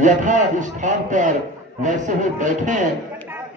यथा स्थान पर वैसे ही बैठे,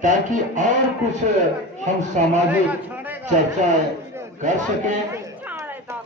ताकि और कुछ हम सामाजिक चर्चाएं कर सकें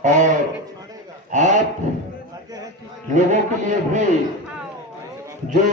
और आप लोगों के लिए भी जो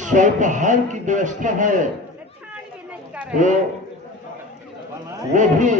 स्वल्पाहार की व्यवस्था है वो भी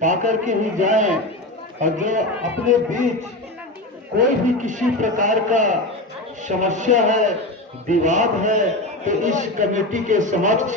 पाकर के ही जाएं, और जो अपने बीच कोई भी किसी प्रकार का समस्या है, विवाद है, तो इस कमेटी के समक्ष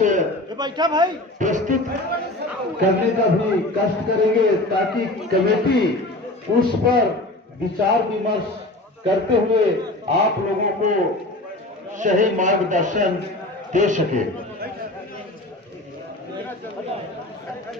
प्रस्तुत करने का भी कष्ट करेंगे, ताकि कमेटी उस पर विचार विमर्श करते हुए आप लोगों को सही मार्गदर्शन दे सके।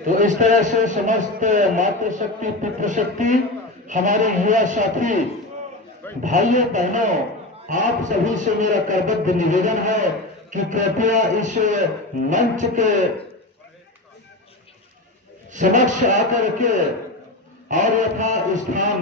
तो इस तरह से समस्त मातृशक्ति, पितृशक्ति, हमारे युवा साथी भाइयों बहनों, आप सभी से मेरा करबद्ध निवेदन है कि कृपया इस मंच के समक्ष आकर के और यथा स्थान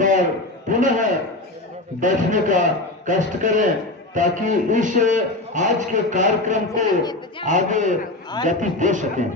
पर पुनः बैठने का कष्ट करें, ताकि इस आज के कार्यक्रम को आगे गति दे सकें।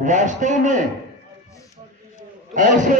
वास्तव में ऐसे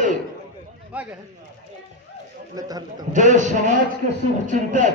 जो समाज के शुभ चिंतक,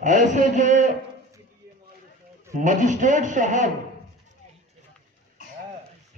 ऐसे जो मजिस्ट्रेट साहब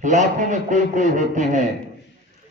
लाखों में कोई कोई होते हैं।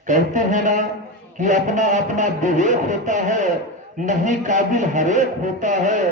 कहते हैं ना कि अपना अपना विवेक होता है, नहीं काबिल हरेक होता है।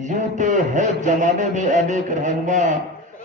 यूं तो है जमाने में अनेक रहनुमा,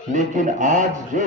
लेकिन आज जो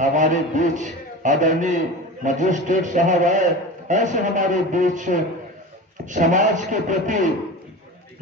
हमारे बीच आदरणीय मजिस्ट्रेट साहब है, ऐसे हमारे बीच समाज के प्रति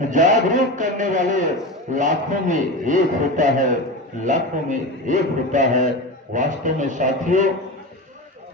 जागरूक करने वाले लाखों में एक होता है, लाखों में एक होता है। वास्तव में साथियों,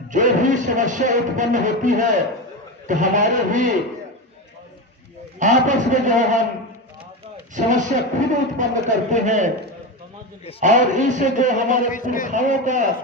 जो भी समस्या उत्पन्न होती है तो हमारे भी आपस में जो है हम समस्या खुद उत्पन्न करते हैं, और इसे जो हमारे पुरखाओं का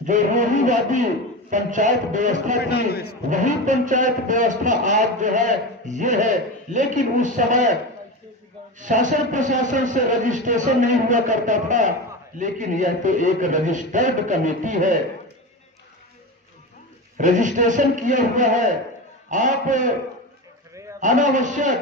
जो रूढ़िवादी पंचायत व्यवस्था थी, वही पंचायत व्यवस्था आज जो है ये है। लेकिन उस समय शासन प्रशासन से रजिस्ट्रेशन नहीं हुआ करता था, लेकिन यह तो एक रजिस्टर्ड कमेटी है, रजिस्ट्रेशन किया हुआ है। आप अनावश्यक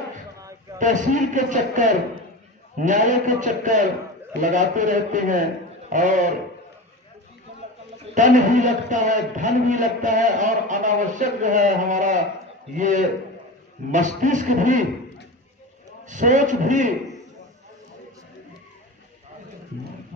तहसील के चक्कर, न्याय के चक्कर लगाते रहते हैं, और तन भी लगता है, धन भी लगता है, और अनावश्यक जो है हमारा ये मस्तिष्क भी, सोच भी,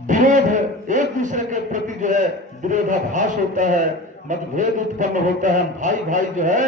विरोध, एक दूसरे के प्रति जो है विरोधाभास होता है, मतभेद उत्पन्न होता है। भाई भाई जो है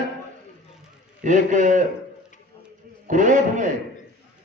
एक क्रोध में,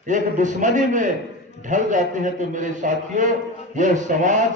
एक दुश्मनी में ढल जाते हैं। तो मेरे साथियों, यह समाज,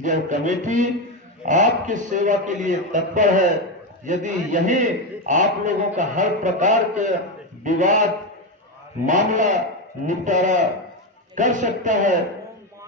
यह कमेटी आपकी सेवा के लिए तत्पर है। यदि यही आप लोगों का हर प्रकार के विवाद मामला निपटारा कर सकता है,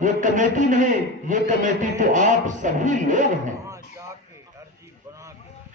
ये कमेटी नहीं, ये कमेटी तो आप सभी लोग हैं।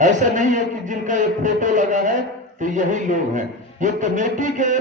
ऐसा नहीं है कि जिनका ये फोटो लगा है तो यही लोग हैं। ये कमेटी के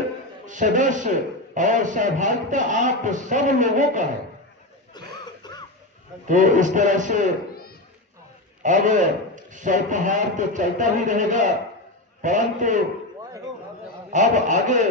सदस्य और सहभागिता आप सब लोगों का है। तो इस तरह से अब स्वल्पाहार तो चलता ही रहेगा, परंतु अब आगे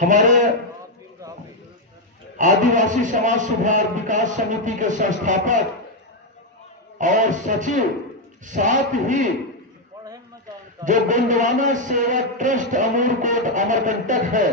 हमारे आदिवासी समाज सुधार विकास समिति के संस्थापक और सचिव, साथ ही जो गोंडवाना सेवा ट्रस्ट अमूरकोट अमरकंटक है,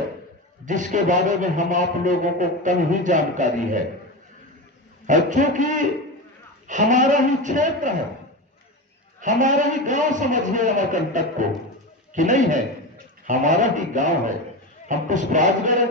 जिसके बारे में हम आप लोगों को कम ही जानकारी है, क्योंकि हमारा ही क्षेत्र है, हमारा ही गांव समझिए अमरकंटक को, कि नहीं है, हमारा ही गांव है। हम पुष्पराजगढ़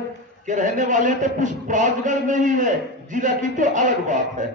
के रहने वाले हैं, तो पुष्पराजगढ़ में ही है, जिला की तो अलग बात है।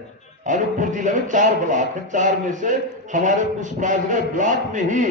अनूपपुर जिले में 4 ब्लॉक है, 4 में से हमारे पुष्पराजगढ़ ब्लॉक में ही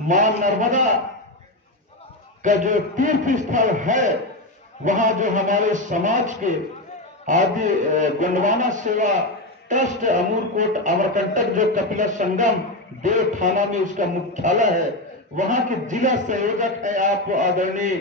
मां नर्मदा का जो तीर्थ स्थल है, वहां जो हमारे समाज के आदि गोंडवाना सेवा ट्रस्ट अमूरकोट अमरकंटक जो कपिला संगम देव थाना में उसका मुख्यालय है, वहां के जिला संयोजक है आप आदरणीय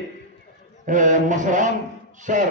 मसराम सर।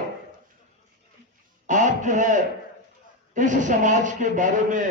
आप जो है इस समाज के बारे में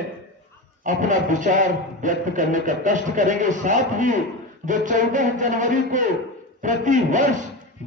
अपना विचार व्यक्त करने का कष्ट करेंगे। साथ ही जो 14 जनवरी को प्रति वर्ष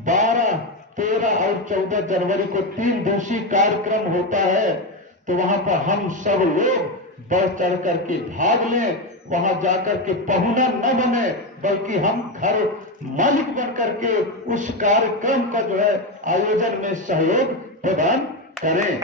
12, 13 और 14 जनवरी को 3 दिवसीय कार्यक्रम होता है, तो वहां पर हम सब लोग बढ़ चढ़ करके भाग लें। वहां जाकर के पहुना न बने, बल्कि हम घर मालिक बन करके उस कार्यक्रम का जो है आयोजन में सहयोग प्रदान करें।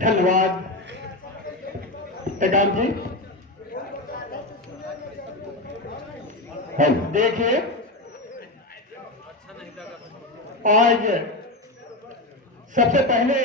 धन्यवाद एकांत जी। देखिए, आज सबसे पहले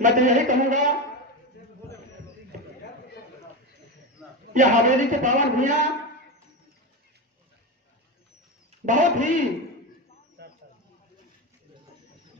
मैं तो यही कहूंगा, यह हवेली के पावन भूया बहुत ही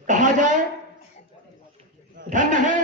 कहा जाए धन्य है,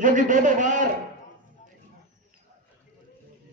जो कि 2 बार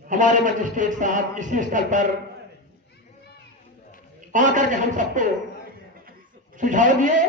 हमारे मजिस्ट्रेट साहब इसी स्थल पर आकर के हम सबको सुझाव दिए।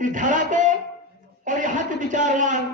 इस धारा को और यहाँ के विचारवान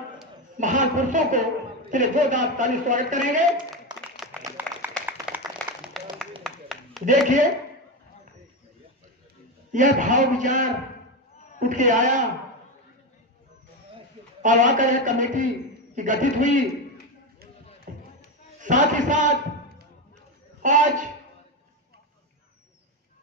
महान पुरुषों को तेरे जोरदार ताली स्वागत करेंगे। देखिए, यह भाव विचार उठ के आया और आकर यह कमेटी की गठित हुई। साथ ही साथ आज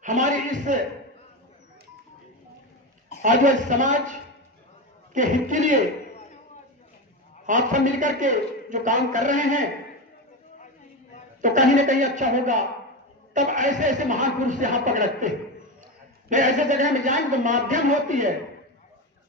हमारे इस आदिवासी समाज के हित के लिए आप सब मिलकर के जो काम कर रहे हैं, तो कहीं ना कहीं अच्छा होगा। तब ऐसे ऐसे महान पुरुष यहां पकड़ रखते हैं। नहीं, ऐसे जगह में जाएंगे तो माध्यम होती है,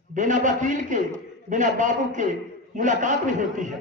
बिना वकील के, बिना बाबू के मुलाकात नहीं होती है।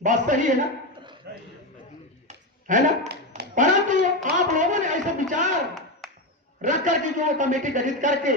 बात सही है ना? है ना? परंतु आप लोगों ने ऐसे विचार रख करके जो कमेटी गठित करके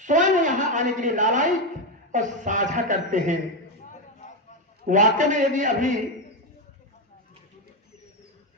स्वयं यहां आने के लिए लालायित और साझा करते हैं। वाकई में यदि अभी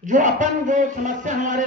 जो समस्या हमारे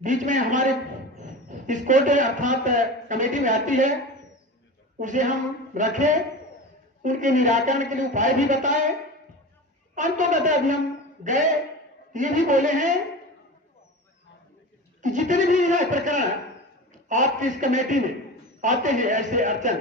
बीच में हमारे इस कोर्ट अर्थात कमेटी में आती है, उसे हम रखें, उनके निराकरण के लिए उपाय भी बताएं। अंततः अभी हम गए ये भी बोले हैं कि जितने भी यह प्रकरण आपकी इस कमेटी में आते हैं ऐसे अड़चन,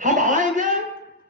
हम आएंगे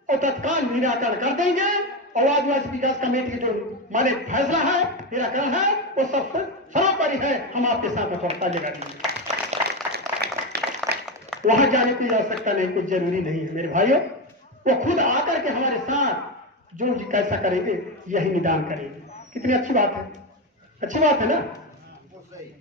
और तत्काल निराकरण कर देंगे। और आदिवासी विकास कमेटी की जो माने फैसला है, निराकरण है, वो सबसे सर्वोपरि है। हम आपके साथ मसौदा लेकर देंगे। वहां जाने की आवश्यकता नहीं, कुछ जरूरी नहीं है मेरे भाइयों। वो खुद आकर के हमारे साथ जो कैसा करेंगे यही निदान करेंगे। कितनी अच्छी बात है, अच्छी बात है ना?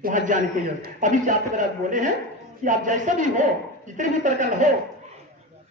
वहां जाने की जरूरत। अभी जाते मेरा बोले हैं कि आप जैसा भी हो, जितने भी प्रकरण हो,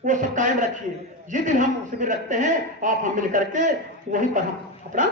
वो सब कायम रखिए। जिस दिन हम शिविर रखते हैं, आप हम मिल करके वहीं पर हम अपना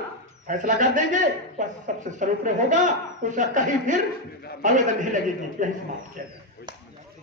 फैसला कर देंगे। बस सबसे सर्वोपरि होगा, उसका कहीं फिर आवेदन नहीं लगेगी। यही समाप्त किया जाए।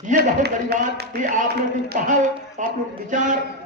ये बहुत बड़ी बात, ये आप लोगों की पहल, आप लोग विचार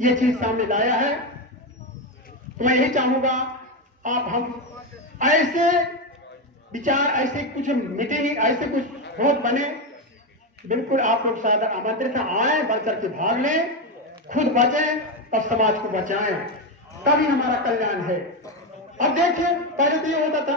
ये चीज सामने लाया है। तो मैं यही चाहूंगा, आप हम ऐसे विचार, ऐसे कुछ मीटिंग, ऐसे कुछ होत बने, बिल्कुल आप लोग सादर आमंत्रित आए, बढ़ चढ़ के भाग लें, खुद बचें और समाज को बचाएं, तभी हमारा कल्याण है। अब देखिए, पहले तो ये होता था,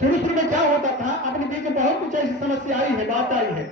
शुरू में क्या होता था, अपने बीच में बहुत कुछ ऐसी समस्या आई है, बात आई है,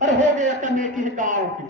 अरे हो गया कमेटी है गांव की,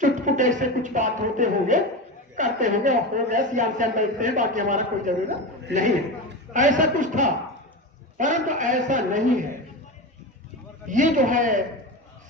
चुटपुट ऐसे कुछ बात होते होंगे, करते होंगे, हो गया, सियान सियान बैठते हैं, बाकी हमारा कोई जरूरत नहीं है। ऐसा कुछ था, परंतु ऐसा नहीं है। ये जो है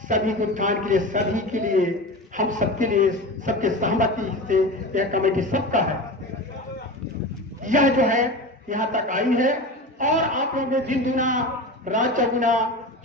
सभी के उत्थान के लिए, सभी के लिए, हम सबके लिए, सबके सहमति से यह कमेटी सबका है। यह जो है यहाँ तक आई है और आप लोगों ने दिन दुना रात चौगुना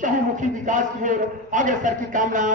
चहुमुखी विकास की ओर अग्रसर की कामना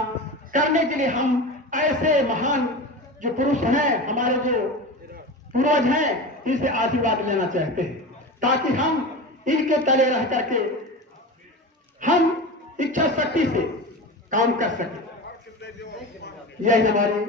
करने के लिए हम ऐसे महान जो पुरुष हैं, हमारे जो पूर्वज हैं, इनसे आशीर्वाद लेना चाहते हैं। ताकि हम इनके तले रह करके हम इच्छा शक्ति से काम कर सकें। यही हमारी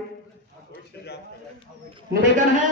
निवेदन है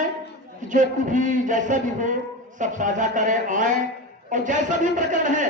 कि जो कुछ भी जैसा भी हो सब साझा करें, आए, और जैसा भी प्रकरण है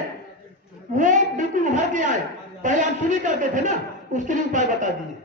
वो बिल्कुल उभर के आए। पहले हम सुनी करते थे ना, उसके लिए उपाय बता दिए।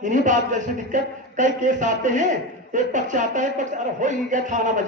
इन्हीं बात जैसे दिक्कत कई केस आते हैं, एक पक्ष आता है, पक्ष अरे हो ही गया, थाना में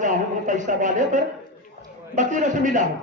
जाऊं, वो पैसा वाले पर वकीलों से मिला हूं,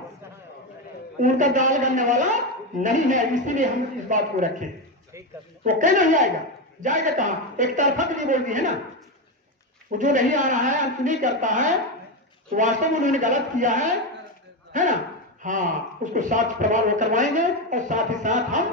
उनका गाल गलने वाला नहीं है, इसीलिए हम इस बात को रखे। वो कहीं नहीं आएगा, जाएगा कहां? एक तरफा के लिए बोल दी है ना, वो जो नहीं आ रहा है, अंत नहीं करता है, तो वास्तव में उन्होंने गलत किया है ना। हाँ, उसको साथ प्रमाण करवाएंगे और साथ ही साथ हम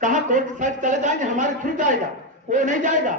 कहां कोर्ट साथ चले जाएंगे, हमारे थ्रू जाएगा, वो नहीं जाएगा,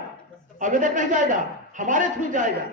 आवेदक नहीं जाएगा, हमारे थ्रू जाएगा,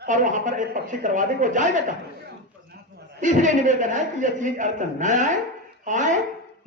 और वहां पर एक पक्षी करवा देंगे, वो जाएगा कहां? इसलिए निवेदन है कि यह चीज अर्थ न आए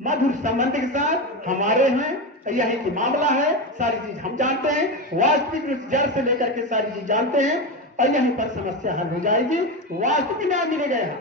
मधुर संबंध के साथ हमारे हैं, यही की मामला है, सारी चीज हम जानते हैं, वास्तविक जड़ से लेकर के सारी चीज जानते हैं, और यहीं पर समस्या हल हो जाएगी, वास्तविक न्याय मिलेगा। यहाँ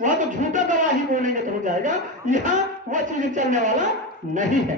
वहां तो झूठा गवाही बोलेंगे तो हो जाएगा, यहाँ वह चीज चलने वाला नहीं है।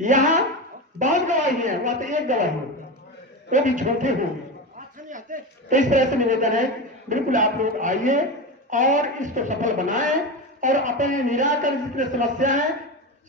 यहाँ बहुत गवाही है, वहां तो एक गवाही होगी, वो भी झूठे होंगे। तो इस तरह से निवेदन है, बिल्कुल आप लोग आइए और इसको सफल बनाएं, और अपने निराकर जितने समस्या है,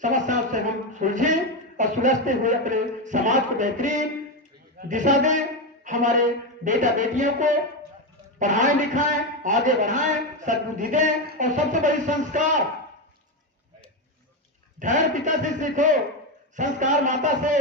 समस्याओं से हम सुलझें और सुलझते हुए अपने समाज को बेहतरीन दिशा दें, हमारे बेटा बेटियों को पढ़ाएं लिखाएं, आगे बढ़ाएं, सद्बुद्धि दें, और सबसे बड़ी संस्कार धैर्य पिता से सीखो, संस्कार माता से,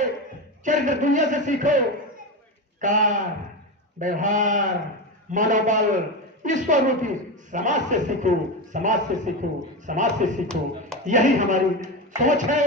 चरित्र दुनिया से सीखो, कार व्यवहार मनोबल ईश्वर रूपी समाज से सीखो, समाज से सीखो, समाज से सीखो। यही हमारी सोच है,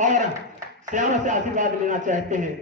और श्यामा से आशीर्वाद लेना चाहते हैं।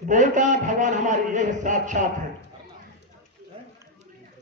बोलता भगवान हमारी यही साक्षात है।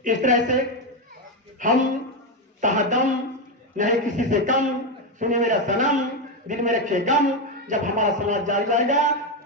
इस तरह से हम तहदम नहीं किसी से कम, सुने मेरा सनम, दिल में रखे गम, जब हमारा समाज जाग जाएगा,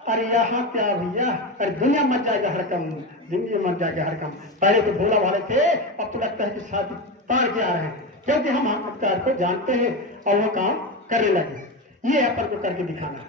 अरे यहाँ क्या भैया, अरे दुनिया मच जाएगा हर कम, दुनिया मच जाएगा हर कम। पहले तो भोला भाले थे, अब तो लगता है कि साथी तार के आ रहे हैं, क्योंकि हम हकदार को जानते हैं और वो काम करने लगे। ये अपन को करके दिखाना।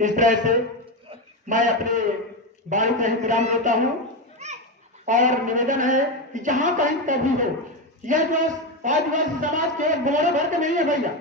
इस तरह से मैं अपने वाणी को यही विराम देता हूँ, और निवेदन है कि जहां कहीं कभी हो, यह जो आदिवासी समाज केवल गोड़े भर के नहीं है भैया,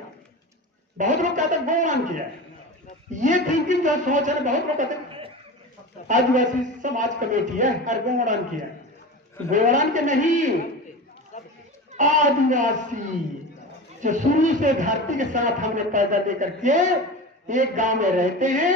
बहुत लोग कहते हैं गोवान किया है, ये थिंकिंग जो सोच है, बहुत लोग कहते हैं आदिवासी समाज कमेटी है और गोवड़ान किया है। गोवड़ान के नहीं, आदिवासी जो शुरू से धरती के साथ हमने पैदा लेकर के एक गांव में रहते हैं,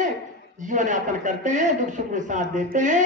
जीवन यापन करते हैं, दुख सुख में साथ देते हैं,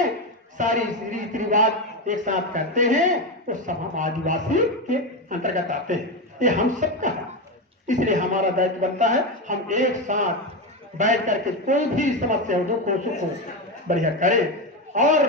सारी रीति रिवाज एक साथ करते हैं, तो सब हम आदिवासी के अंतर्गत आते हैं। ये हम सबका है, इसलिए हमारा दायित्व बनता है हम एक साथ बैठ करके कोई भी समस्या हो, दुख हो सुख हो, बढ़िया करें, और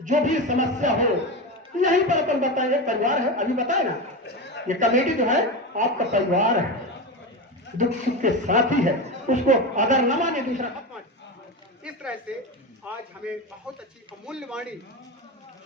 जो भी समस्या हो यहीं पर अपन बताएंगे। परिवार है, अभी बताए ना, ये कमेटी जो है आपका परिवार है, दुख सुख के साथी है, उसको अगर न माने दूसरा मत माने। इस तरह से आज हमें बहुत अच्छी अमूल्य वाणी,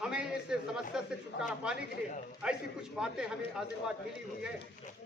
हमें इस समस्या से छुटकारा पाने के लिए ऐसी कुछ बातें हमें आशीर्वाद मिली हुई है,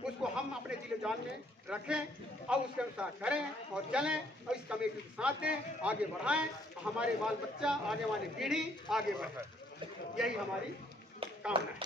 उसको हम अपने दिल जान में रखें और उसके अनुसार करें और चलें, और इस कमेटी के साथ दें, आगे बढ़ाएं, हमारे बाल बच्चा, आने वाली पीढ़ी आगे बढ़े, यही हमारी कामना है।